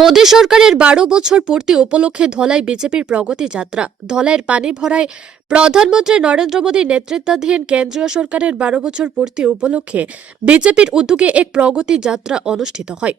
মোদী সরকারের 12 বছর পূর্তি উপলক্ষে ধলাই বিজেপির প্রগতি যাত্রা। ধলাইয়ের পানি ভরায় প্রধানমন্ত্রী নরেন্দ্র মোদীর নেতৃত্বাধীন কেন্দ্রীয় সরকারের 12 বছর পূর্তি উপলক্ষে বিজেপির উদ্যোগে এক প্রগতি যাত্রা অনুষ্ঠিত হয়।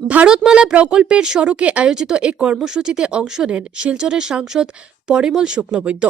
ভারতমালা প্রকল্পের সড়কে আয়োজিত এই কর্মসূচিতে অংশ নেন শিলচরের সাংসদ পরিমল শুক্লবৈদ্য,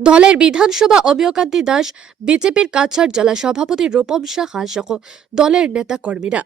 ধলাইয়ের বিধানসভা অমিয়কান্তি দাস, বিজেপির কাছাড় জেলা সভাপতি রূপম সাহা সহ দলের নেতা কর্মীরা।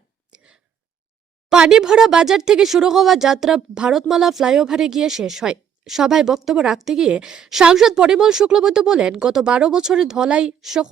পানি ভরা বাজার থেকে শুরু হওয়া যাত্রা ভারতমালা ফ্লাইওভারে গিয়ে শেষ হয়। সভায় বক্তব্য রাখতে গিয়ে সাংসদ পরিমল শুক্লবৈদ্য বলেন, গত 12 বছরে ধলাই সহ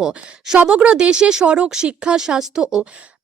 সমগ্র দেশে সড়ক, শিক্ষা, স্বাস্থ্য ও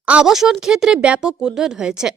আবাসন ক্ষেত্রে ব্যাপক উন্নয়ন হয়েছে।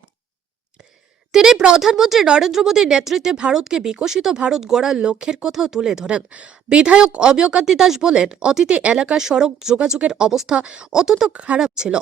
তিনি প্রধানমন্ত্রী নরেন্দ্র মোদীর নেতৃত্বে ভারতকে বিকশিত ভারত গড়ার লক্ষ্যের কথাও তুলে ধরেন। বিধায়ক অমিয়কান্তি দাস বলেন, অতীতে এলাকার সড়ক যোগাযোগের অবস্থা অত্যন্ত খারাপ ছিল,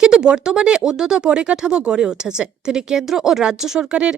কিন্তু বর্তমানে উন্নত পরিকাঠামো গড়ে উঠেছে। তিনি কেন্দ্র ও রাজ্য সরকারের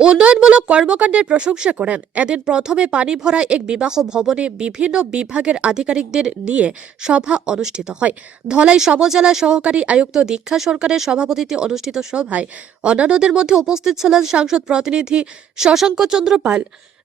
উন্নয়নমূলক কর্মকাণ্ডের প্রশংসা করেন। এদিন প্রথমে পানি ভরায় এক বিবাহ ভবনে বিভিন্ন বিভাগের আধিকারিকদের নিয়ে সভা অনুষ্ঠিত হয়। ধলাই সমজেলা সহকারী আয়ুক্ত দীক্ষা সরকারের সভাপতিত্বে অনুষ্ঠিত সভায় অন্যান্যদের মধ্যে উপস্থিত ছিলেন সাংসদ প্রতিনিধি শশাঙ্ক চন্দ্র পাল,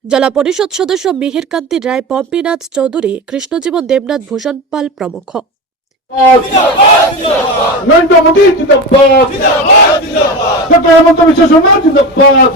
জেলা পরিষদ সদস্য মিহিরকান্তি রায়, পম্পীনাথ চৌধুরী, কৃষ্ণজীবন দেবনাথ, ভূষণ পাল প্রমুখ। নরেন্দ্র মোদী জিন্দাবাদ, ডক্টর হেমন্ত বিশ্ব শর্মা জিন্দাবাদ,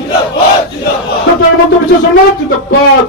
ডক্টর হেমন্ত বিশ্ব শর্মা জিন্দাবাদ,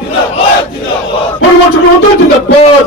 পরিমল শুক্লবৈদ্য জিন্দাবাদ,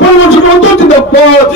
পরিমল শুক্লবৈদ্য জিন্দাবাদ,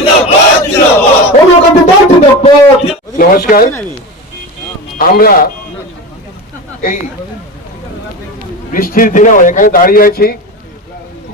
অমিয়কান্তি দাস জিন্দাবাদ। নমস্কার, আমরা এই বৃষ্টির দিনেও এখানে দাঁড়িয়ে আছি।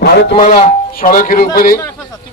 ভারতমালা সড়কের উপরে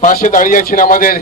পাশে দাঁড়িয়ে আছেন আমাদের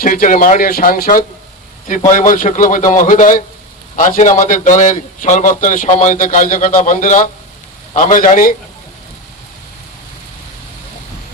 শিলচরের মাননীয় সাংসদ শ্রী পরিমল শুক্লবৈদ্য মহোদয়, আছেন আমাদের দলের সর্বস্তরের সম্মানিত কার্যকর্তা বন্ধুরা। আমরা জানি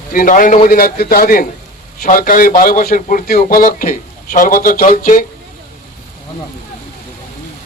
শ্রী নরেন্দ্র মোদী নেতৃত্বাধীন সরকারের 12 বছর পূর্তি উপলক্ষে সর্বত্র চলছে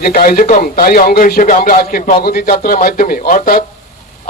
যে কার্যক্রম, তারই অঙ্গ হিসেবে আমরা আজকে প্রগতি যাত্রার মাধ্যমে, অর্থাৎ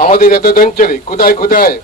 আমাদের এত অঞ্চলে কোথায় কোথায়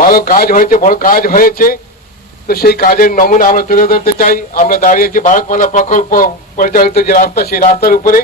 ভালো কাজ হয়েছে, বড় কাজ হয়েছে, তো সেই কাজের নমুনা আমরা তুলে ধরতে চাই। আমরা দাঁড়িয়েছি ভারতমালা প্রকল্প পরিচালিত যে রাস্তা, সেই রাস্তার উপরে।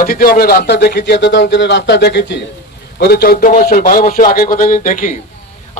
অতীতেও আমরা রাস্তা দেখেছি, এত অঞ্চলের রাস্তা দেখেছি। গত 14 বছর 12 বছর আগে কথা যদি দেখি,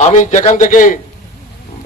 আমি যেখান থেকে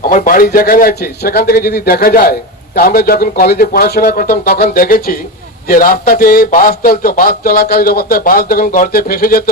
আমার বাড়ি যেখানে আছে সেখান থেকে যদি দেখা যায়, তা আমরা যখন কলেজে পড়াশোনা করতাম তখন দেখেছি যে রাস্তাতে বাস চলতো, বাস চলাকালীন অবস্থায় বাস যখন গর্তে ফেসে যেত,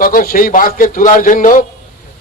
তখন সেই বাসকে তোলার জন্য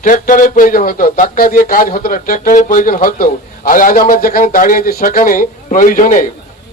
ট্র্যাক্টরের প্রয়োজন হতো, ধাক্কা দিয়ে কাজ হতো না, ট্র্যাক্টরের প্রয়োজন হতো। আর আজ আমরা যেখানে দাঁড়িয়ে আছি সেখানে প্রয়োজনে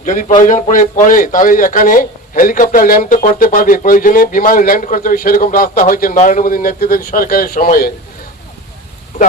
যদি প্রয়োজন পড়ে তাহলে এখানে হেলিকপ্টার ল্যান্ড তো করতে পারবে, প্রয়োজনে বিমান ল্যান্ড করতে পারবে, সেরকম রাস্তা হয়েছে নরেন্দ্র মোদীর নেতৃত্বের সরকারের সময়ে।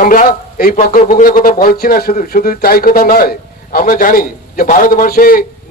আমরা এই প্রকল্পগুলোর কথা বলছি না, শুধু তাই কথা নয়। আমরা জানি যে ভারতবর্ষে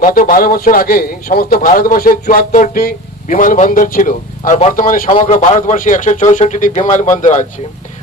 গত 12 বছর আগে সমস্ত ভারতবর্ষে 74টি বিমানবন্দর ছিল, আর বর্তমানে সমগ্র ভারতবর্ষে 164টি বিমানবন্দর আছে।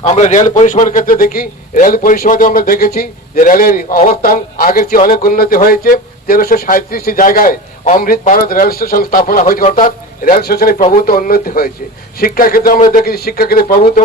আমরা রেল পরিষেবার ক্ষেত্রে দেখি, রেল পরিষেবাতে আমরা দেখেছি যে রেলের অবস্থান আগের চেয়ে অনেক উন্নতি হয়েছে। 1337টি জায়গায় অমৃত ভারত রেল স্টেশন স্থাপনা হয়েছে, অর্থাৎ রেল স্টেশনের প্রভূত উন্নতি হয়েছে। শিক্ষা ক্ষেত্রে আমরা দেখি, শিক্ষা ক্ষেত্রে প্রভূত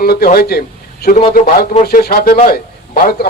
উন্নতি হয়েছে। শুধুমাত্র ভারতবর্ষের সাথে নয়,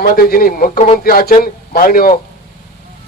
আমাদের যিনি মুখ্যমন্ত্রী আছেন মাননীয়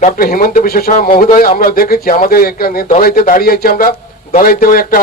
ডক্টর হেমন্ত বিশ্ব শর্মা মহোদয়, আমরা দেখেছি আমাদের এখানে দলাইতে দাঁড়িয়ে আছি। আমরা দলাইতেও একটা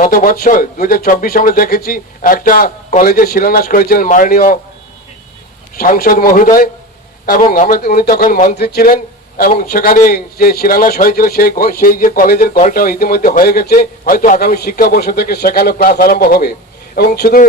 গত বছর 2024 আমরা দেখেছি একটা কলেজের শিলান্যাস করেছিলেন মাননীয় সাংসদ মহোদয়, এবং উনি তখন মন্ত্রী ছিলেন, এবং সেখানে যে শিলান্যাস হয়েছিল সেই যে কলেজের গড়টা ইতিমধ্যে হয়ে গেছে। হয়তো আগামী শিক্ষাবর্ষ থেকে সেখানে ক্লাস আরম্ভ হবে। এবং শুধু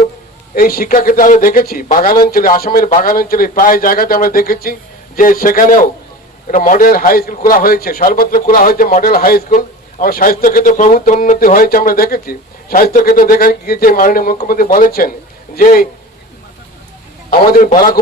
এই শিক্ষা ক্ষেত্রে আমরা দেখেছি বাগান অঞ্চলে, আসামের বাগান অঞ্চলে প্রায় জায়গাতে আমরা দেখেছি যে সেখানেও একটা মডেল হাই স্কুল খোলা হয়েছে, সর্বত্র খোলা হয়েছে মডেল হাই স্কুল। আমার স্বাস্থ্য ক্ষেত্রে প্রভূত উন্নতি হয়েছে আমরা দেখেছি। স্বাস্থ্য ক্ষেত্রে দেখা গিয়েছে মাননীয় মুখ্যমন্ত্রী বলেছেন যে আমাদের বরাক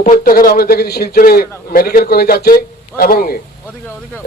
উপত্যকার আমরা দেখেছি শিলচরে মেডিকেল কলেজ আছে, এবং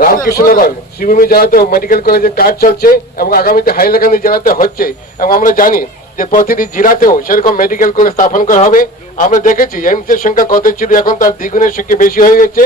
রামকৃষ্ণনগর শ্রীভূমি জেলাতেও মেডিকেল কলেজের কাজ চলছে, এবং আগামীতে হাইলাকান্দি জেলাতে হচ্ছে। এবং আমরা জানি যে প্রতিটি জেলাতেও সেরকম মেডিকেল কলেজ স্থাপন করা হবে। আমরা দেখেছি এইমস এর সংখ্যা কত ছিল, এখন তার দ্বিগুণের সংখ্যা বেশি হয়ে গেছে।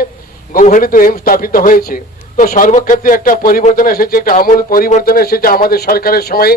গৌহাটিতে এইমস স্থাপিত হয়েছে। তো সর্বক্ষেত্রে একটা পরিবর্তন এসেছে, একটা আমূল পরিবর্তন এসেছে আমাদের সরকারের সময়ে।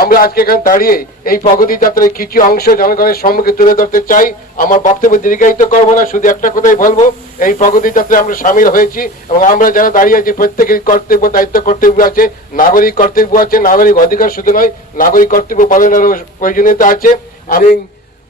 আমরা আজকে এখানে দাঁড়িয়ে এই প্রগতি যাত্রায় কিছু অংশ জনগণের সম্মুখে তুলে ধরতে চাই। আমার বক্তব্য দীর্ঘায়িত করবো না, শুধু একটা কথাই বলবো, এই প্রগতি যাত্রায় আমরা সামিল হয়েছি এবং আমরা যারা দাঁড়িয়ে আছি প্রত্যেকের কর্তব্য দায়িত্ব কর্তব্য আছে, নাগরিক কর্তব্য আছে, নাগরিক অধিকার শুধু নয় নাগরিক কর্তব্য পালনেরও প্রয়োজনীয়তা আছে।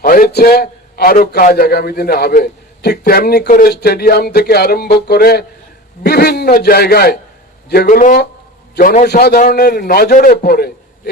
হয়েছে, আরো কাজ আগামী দিনে হবে। ঠিক তেমনি করে স্টেডিয়াম থেকে আরম্ভ করে বিভিন্ন জায়গায় যেগুলো জনসাধারণের নজরে পড়ে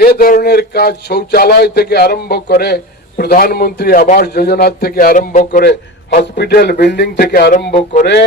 এ ধরনের কাজ, শৌচালয় থেকে আরম্ভ করে প্রধানমন্ত্রী আবাস যোজনা থেকে আরম্ভ করে হসপিটাল বিল্ডিং থেকে আরম্ভ করে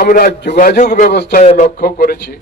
আমরা যোগাযোগ ব্যবস্থায় লক্ষ্য করেছি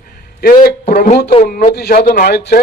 এক প্রভূত উন্নতি সাধন হয়েছে।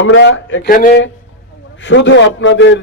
আমরা এখানে শুধু আপনাদের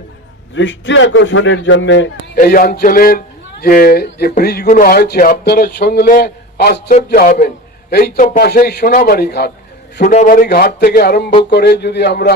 দৃষ্টি আকর্ষণের জন্য এই অঞ্চলের যে ব্রিজগুলো হয়েছে আপনারা শুনলে আশ্চর্য হবেন। এই তো পাশেই সোনাবাড়ি ঘাট, সোনাবাড়ি ঘাট থেকে আরম্ভ করে যদি আমরা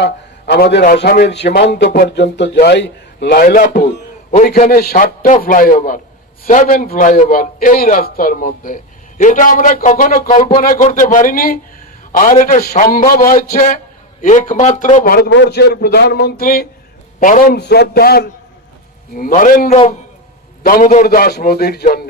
আমাদের আসামের সীমান্ত পর্যন্ত যাই, লাইলাপুর, ওইখানে 7টা ফ্লাইওভার, 7 ফ্লাইওভার এই রাস্তার মধ্যে। এটা আমরা কখনো কল্পনা করতে পারিনি, আর এটা সম্ভব হয়েছে একমাত্র ভারতবর্ষের প্রধানমন্ত্রী পরম শ্রদ্ধার নরেন্দ্র দামোদর দাস মোদীর জন্য।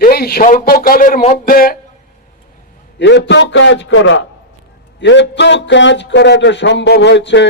এই স্বল্পকালের মধ্যে এত কাজ করাটা সম্ভব হয়েছে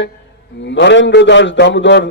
নরেন্দ্র দাস দামোদর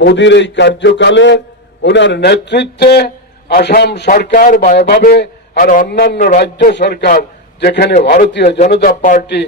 মোদীর এই কার্যকালে, ওনার নেতৃত্বে। আসাম সরকার বা এভাবে আর অন্যান্য রাজ্য সরকার যেখানে ভারতীয় জনতা পার্টি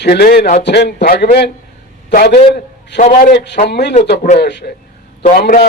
ছিলেন, আছেন, থাকবেন, তাদের সবার এক সম্মিলিত প্রয়াসে। তো আমরা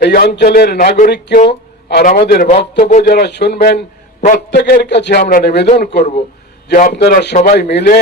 এই অঞ্চলের নাগরিককেও আর আমাদের বক্তব্য যারা শুনবেন প্রত্যেকের কাছে আমরা নিবেদন করব যে আপনারা সবাই মিলে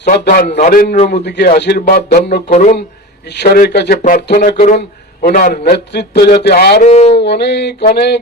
শ্রদ্ধার নরেন্দ্র মোদীকে আশীর্বাদ ধন্য করুন, ঈশ্বরের কাছে প্রার্থনা করুন ওনার নেতৃত্ব যাতে আরো অনেক অনেক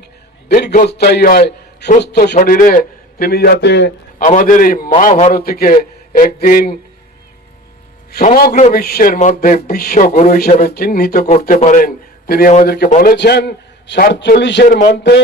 দীর্ঘস্থায়ী হয়, সুস্থ শরীরে তিনি যাতে আমাদের এই মা ভারতীকে একদিন সমগ্র বিশ্বের মধ্যে বিশ্বগুরু হিসেবে চিহ্নিত করতে পারেন। তিনি আমাদেরকে বলেছেন 47-এর মধ্যে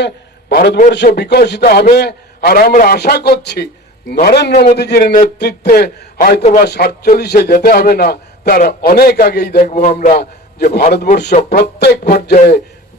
ভারতবর্ষ বিকশিত হবে, আর আমরা আশা করছি নরেন্দ্র মোদীজির নেতৃত্বে হয়তোবা 47-এ যেতে হবে না, তার অনেক আগেই দেখবো আমরা যে ভারতবর্ষ প্রত্যেক পর্যায়ে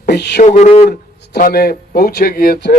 বিশ্বগুরুর স্থানে পৌঁছে গিয়েছে।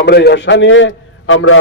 আমরা এই আশা নিয়ে আমরা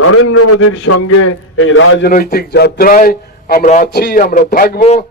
নরেন্দ্র মোদীর সঙ্গে এই রাজনৈতিক যাত্রায় আমরা আছি, আমরা থাকবো।